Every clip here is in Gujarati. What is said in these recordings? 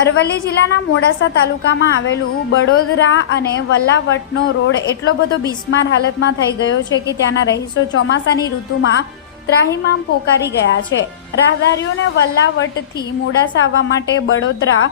અરવલ્લી જિલ્લાના મોડાસા તાલુકામાં આવેલું બડોદરા અને વલ્લાવટનો રોડ એટલો બધો બિસ્માર હાલતમાં થઈ ગયો છે કે ત્યાંના રહીશો ચોમાસાની ઋતુમાં ત્રાહિમામ પોકારી ગયા છે। રાહદારીઓને વલ્લાવટથી મોડાસા આવવા માટે બડોદરા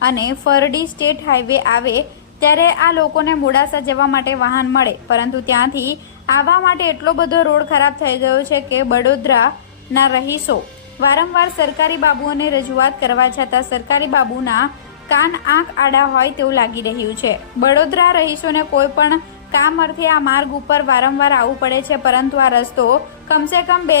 અને ફરડી સ્ટેટ હાઈવે આવે ત્યારે આ લોકોને મોડાસા જવા માટે વાહન મળે, પરંતુ ત્યાંથી આવવા માટે એટલો બધો રોડ ખરાબ થઈ ગયો છે કે બડોદરાના રહીશો વારંવાર સરકારી બાબુઓને રજૂઆત કરવા છતાં સરકારી બાબુના કાન આંખ આડા હોય તેવું લાગી રહ્યું છે। બડોદરા રહીશોને કોઈ પણ કામ અર્થે આ માર્ગ ઉપર વારંવાર આવવું પડે છે, પરંતુ આ રસ્તો કમસે કમ 2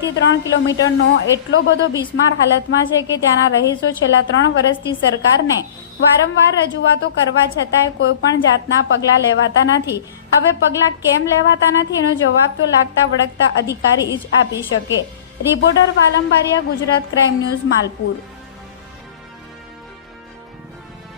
થી 3 કિલોમીટરનો એટલો બધો બિસ્માર હાલતમાં છે કે ત્યાંના રહીશો છેલ્લા 3 વર્ષથી સરકારને વારંવાર રજૂઆતો કરવા છતાંય કોઈ પણ જાતના પગલાં લેવાતા નથી। હવે પગલાં કેમ લેવાતા નથી એનો જવાબ તો લાગતા વળગતા અધિકારી જ આપી શકે। Reporter Valambariya, Gujarat crime news, Malpur.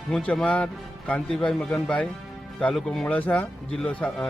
હું ચમાર કાંતિભાઈ મગનભાઈ, તાલુકો મોડાસા,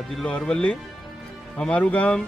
જિલ્લો અરવલ્લી। અમારું ગામ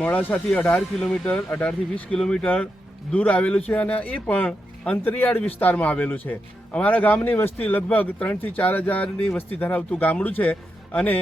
મોડાસાથી 18 કિલોમીટર 18 થી 20 કિલોમીટર દૂર આવેલું છે અને એ પણ અંતરિયાળ વિસ્તારમાં આવેલું છે। અમારા ગામની વસ્તી લગભગ 3 થી 4 હજારની વસ્તી ધરાવતું ગામડું છે અને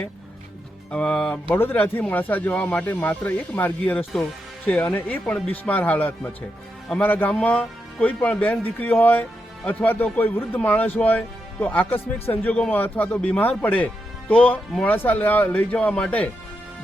વડોદરાથી મોડાસા જવા માટે માત્ર એક માર્ગીય રસ્તો છે અને એ પણ બિસ્માર હાલતમાં છે। અમારા ગામમાં કોઈ પણ બેન દીકરી હોય અથવા તો કોઈ વૃદ્ધ માણસ હોય તો આકસ્મિક સંજોગોમાં અથવા તો બીમાર પડે તો મોડાસા લઈ જવા માટે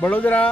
વડોદરા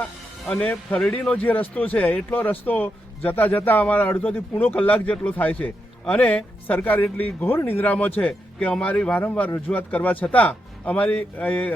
અને ફરડીનો જે રસ્તો છે એટલો રસ્તો જતાં જતાં અમારા અડધોથી પોણો કલાક જેટલો થાય છે અને સરકાર એટલી ઘોર નિંદ્રામાં છે કે અમારી વારંવાર રજૂઆત કરવા છતાં અમારી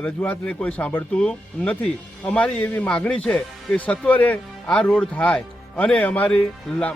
રજૂઆતને કોઈ સાંભળતું નથી। અમારી એવી માગણી છે કે સત્વરે આ રોડ થાય અને અમારી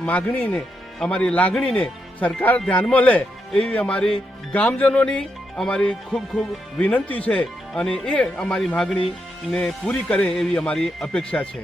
માગણીને, અમારી લાગણીને સરકાર ધ્યાનમાં લે એવી અમારી ગામજનોની અમારી ખૂબ ખૂબ વિનંતી છે અને એ અમારી માગણીને પૂરી કરે એવી અમારી અપેક્ષા છે।